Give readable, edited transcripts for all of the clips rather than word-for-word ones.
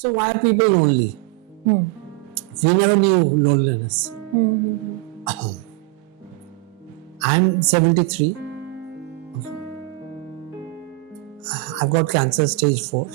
So why are people lonely? We never knew loneliness. I'm 73. I've got cancer stage 4.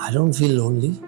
I don't feel lonely.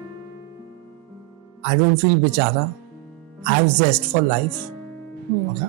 I don't feel bichara. I have zest for life. Okay.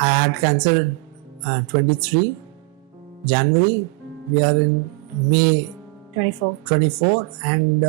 I had cancer 23 January. We are in May 24 and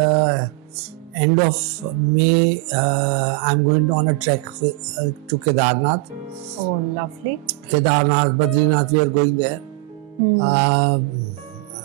end of May I'm going on a trek to Kedarnath. Oh, lovely. Kedarnath, Badrinath, we are going there.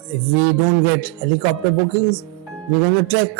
If we don't get helicopter bookings, we're going to trek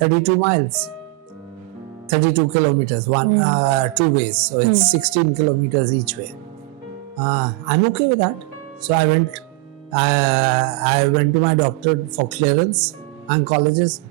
32 miles. 32 kilometers, two ways. So it's 16 kilometers each way. I'm okay with that. So I went to my doctor for clearance, oncologist.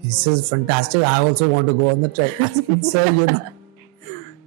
He says, fantastic. I also want to go on the trek. I said, sir,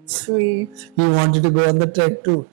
Sweet. he wanted to go on the trek too.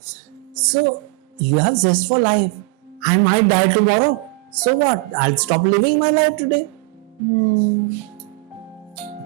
So you have zest for life. I might die tomorrow. So what? I'll stop living my life today.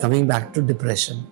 Coming back to depression.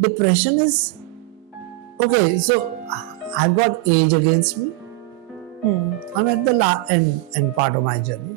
Depression is, okay, so I've got age against me. I'm at the end part of my journey.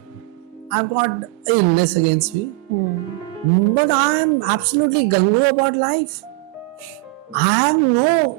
I've got illness against me. But I'm absolutely gung-ho about life. I have no,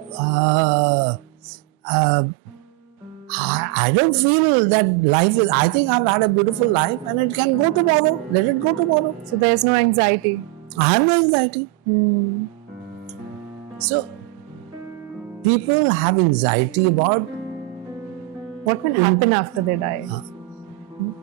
I don't feel that life is, I think I've had a beautiful life and it can go tomorrow. Let it go tomorrow. So there's no anxiety. I have no anxiety. So, people have anxiety about what will happen after they die.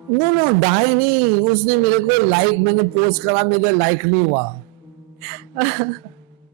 No, die नहीं. उसने मेरे को like, मैंने post करा, मेरे like नहीं हुआ.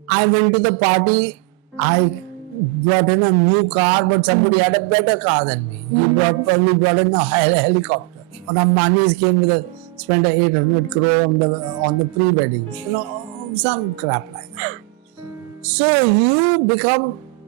I went to the party. I brought in a new car, but somebody had a better car than me. He probably brought in a helicopter. And Ambani's came with spent 800 crore on the pre-wedding. Some crap like that. So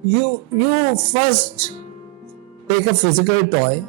you first take a physical toy,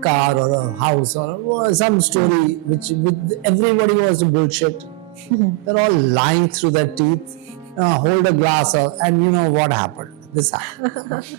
car or a house or some story which with everybody was bullshit. They're all lying through their teeth. Hold a glass and you know what happened. This happened.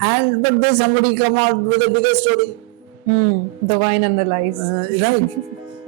But then somebody come out with a bigger story. The wine and the lies. Right.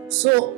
So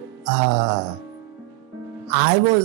I go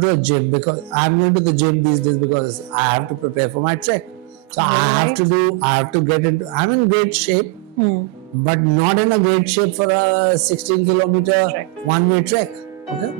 to a gym because I'm going to the gym these days because I have to prepare for my trek. So I have to get into, I'm in great shape, but not in a great shape for a 16 kilometer one-way trek. Okay.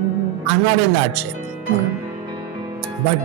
I'm not in that shape. Okay? But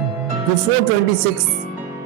before 26,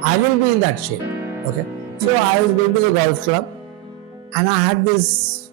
I will be in that shape. Okay. So I was going to the golf club and I had this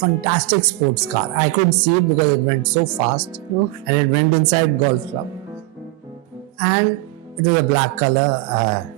fantastic sports car. I couldn't see it because it went so fast and it went inside golf club. And it was a black color.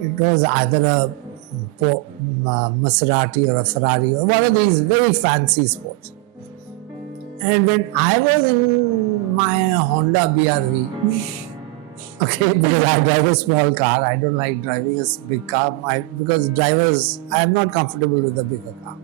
It was either a Maserati or a Ferrari or one of these very fancy sports. And when I was in my Honda BRV, okay, because I drive a small car, I don't like driving a big car because I am not comfortable with a bigger car.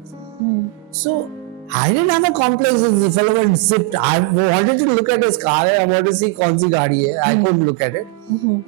So I didn't have a complex with the fellow and zipped. I wanted to look at his car. I wanted to see kaun si gaadi hai. I couldn't look at it.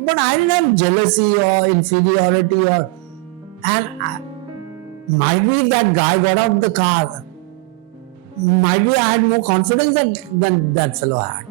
But I didn't have jealousy or inferiority might be if that guy got out of the car, might be I had more confidence than that fellow had.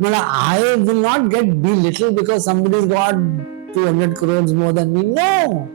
But I will not get belittled because somebody's got 200 crores more than me. No.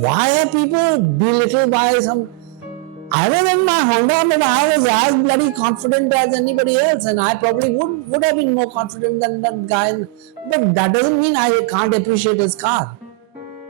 Why are people belittled by some? I was in my Honda, but I was as bloody confident as anybody else, and I probably would have been more confident than that guy. But that doesn't mean I can't appreciate his car.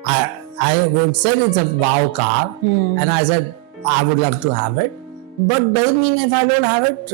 I would say it's a wow car, and I said I would love to have it. But doesn't mean if I don't have it,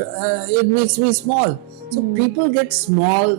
it makes me small. So people get small.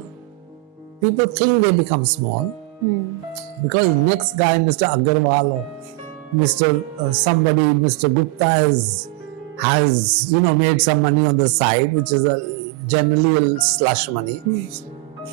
People think they become small because next guy, Mr. Agarwal or Mr. Mr. Gupta has made some money on the side, which is generally a slush money.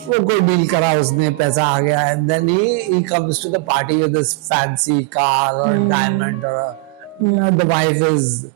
वो कोई deal करा उसने, पैसा आ गया, and then he comes to the party with this fancy car or a diamond or the wife is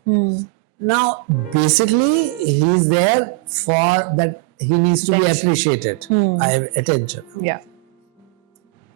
now basically he's there for that, he needs to be appreciated, attention. Yeah.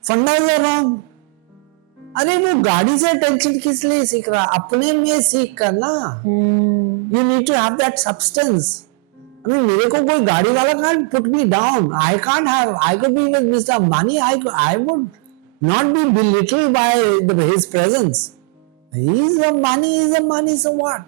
Fundas are wrong. अरे वो गाड़ी से attention किस लिए सीख रहा, अपने में सीख कर ना. You need to have that substance. I mean, मेरे को कोई गाड़ी वाला can't put me down. I can't have. I could be with Mr. Ambani. I would not be belittled by his presence. He's Ambani. He's Ambani. So what?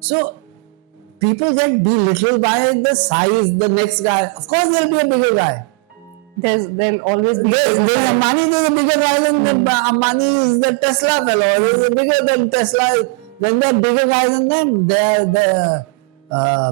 So people get belittled by the size. The next guy. Of course, there'll be a bigger guy. There'll always be. There's Ambani. There's a bigger guy than Ambani is the Tesla fellow. There's a bigger than Tesla. Then there are bigger guys than them. They're the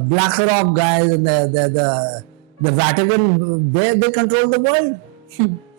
BlackRock guys and the Vatican, they control the world.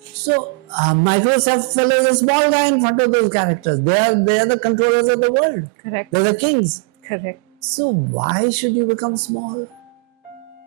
So Microsoft fellow is a small guy in front of those characters. They are the controllers of the world. Correct. They're the kings. Correct. So why should you become small?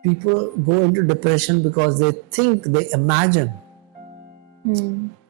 People go into depression because they think, they imagine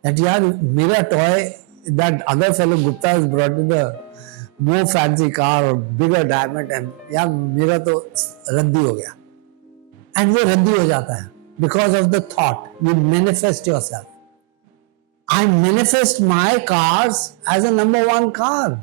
that mera toy, that other fellow Gupta has brought in the more fancy car or bigger diamond, and यार मेरा तो रद्दी हो गया, and वो रद्दी हो जाता है because of the thought. You manifest yourself. I manifest my cars as a number one car.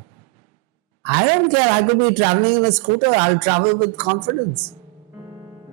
I don't care. I could be traveling in a scooter. I'll travel with confidence.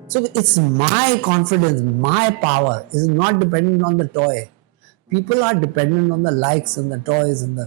So it's my confidence, my power is not dependent on the toy. People are dependent on the likes and the toys and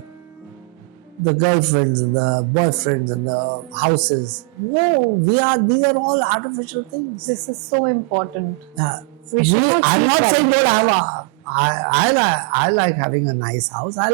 the girlfriends and the boyfriends and the houses. No, these are all artificial things. This is so important. I'm not saying don't have I like having a nice house. I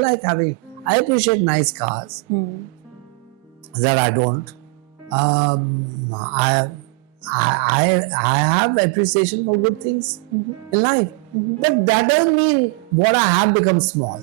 appreciate nice cars. That I don't. I have appreciation for good things in life. But that doesn't mean what I have becomes small.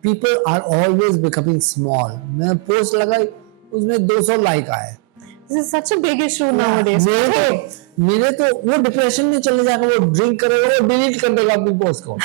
People are always becoming small. मैं post लगाई उसमें 200 like आए. This is such a big issue nowadays. मेरे तो वो depression में चले जाएगा, वो ड्रिंक करेगा, वो डिलीट कर देगा अपनी पोस्ट को.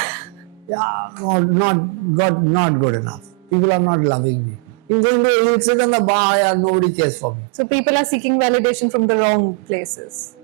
Not good enough. People are not loving me. He'll sit on the bar, yeah, nobody cares for me. So people are seeking validation from the wrong places.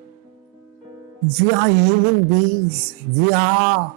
We are human beings. We are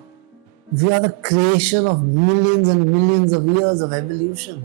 the creation of millions and millions of years of evolution.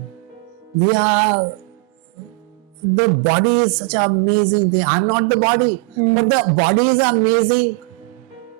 The body is such an amazing thing. I'm not the body, but the body is amazing.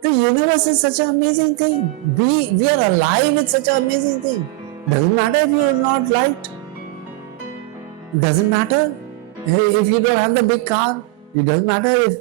The universe is such an amazing thing. We are alive with such an amazing thing. Doesn't matter if you are not liked. Doesn't matter if you don't have the big car. It doesn't matter if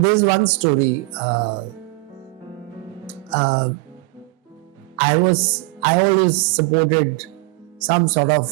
there's one story. I always supported some sort of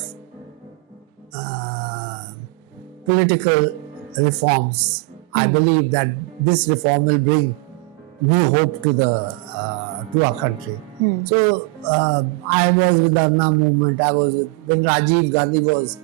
political reforms. I believe that this reform will bring new hope to our country. So I was with the Anna movement. When Rajiv Gandhi was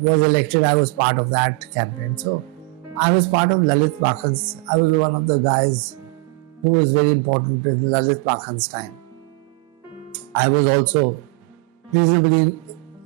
elected, I was part of that campaign. So I was part of Lalit Bakhan's. I was one of the guys who was very important in Lalit Bakhan's time. I was also reasonably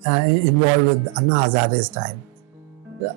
involved with Anna Hazare's time.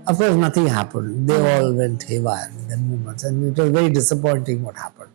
Of course, nothing happened. They all went haywire in their movements, and it was very disappointing what happened.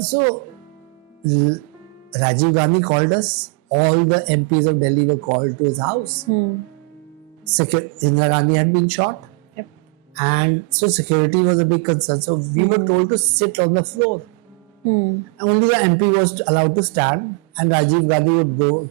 So Rajiv Gandhi called us. All the MPs of Delhi were called to his house. Indira Gandhi had been shot. Yep. And so security was a big concern. So we were told to sit on the floor. Only the MP was allowed to stand, and Rajiv Gandhi would go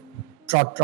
trot,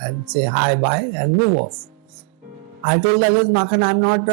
and say hi, bye, and move off. I told Lalit Makhan, I'm not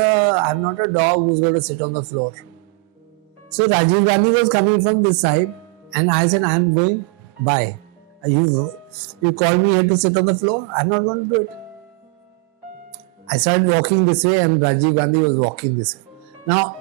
a dog who's going to sit on the floor. So Rajiv Gandhi was coming from this side, and I said, I'm going, bye. You called me here to sit on the floor, I'm not going to do it. I started walking this way, and Rajiv Gandhi was walking this way. Now,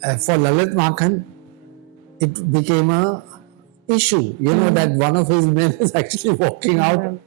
for Lalit Makhan, it became a issue, that one of his men is actually walking out.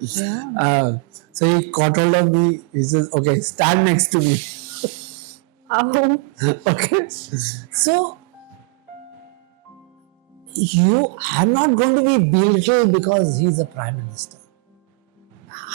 So he caught hold of me. He says, okay, stand next to me. How? Okay. So I'm not going to be belittled because he's a prime minister.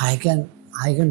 I can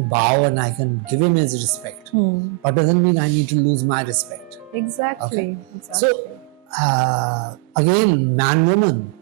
bow and I can give him his respect. But doesn't mean I need to lose my respect. Exactly. Okay. Exactly. So again, man-woman,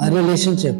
a relationship.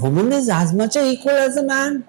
Woman is as much equal as a man.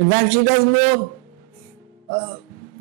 In fact, she does more.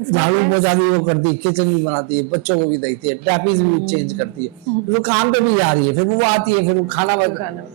झाड़ू पोछा भी वो करती है, kitchen भी बनाती है, बच्चों को भी देखती है, टैपीज भी चेंज करती है, फिर वो काम पे भी जा रही है, फिर वो आती है, फिर वो खाना बना.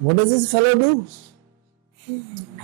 What does this fellow do?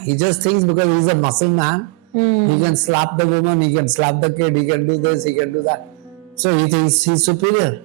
He just thinks because he's a muscle man, he can slap the woman, he can slap the kid, he can do this, he can do that. So he thinks he's superior.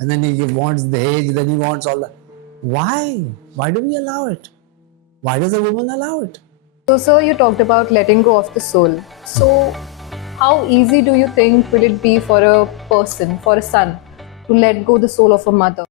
And then he wants the age, then he wants all that. Why? Why do we allow it? Why does a woman allow it? So, sir, you talked about letting go of the soul. So, how easy do you think will it be for a person, for a son, to let go the soul of a mother?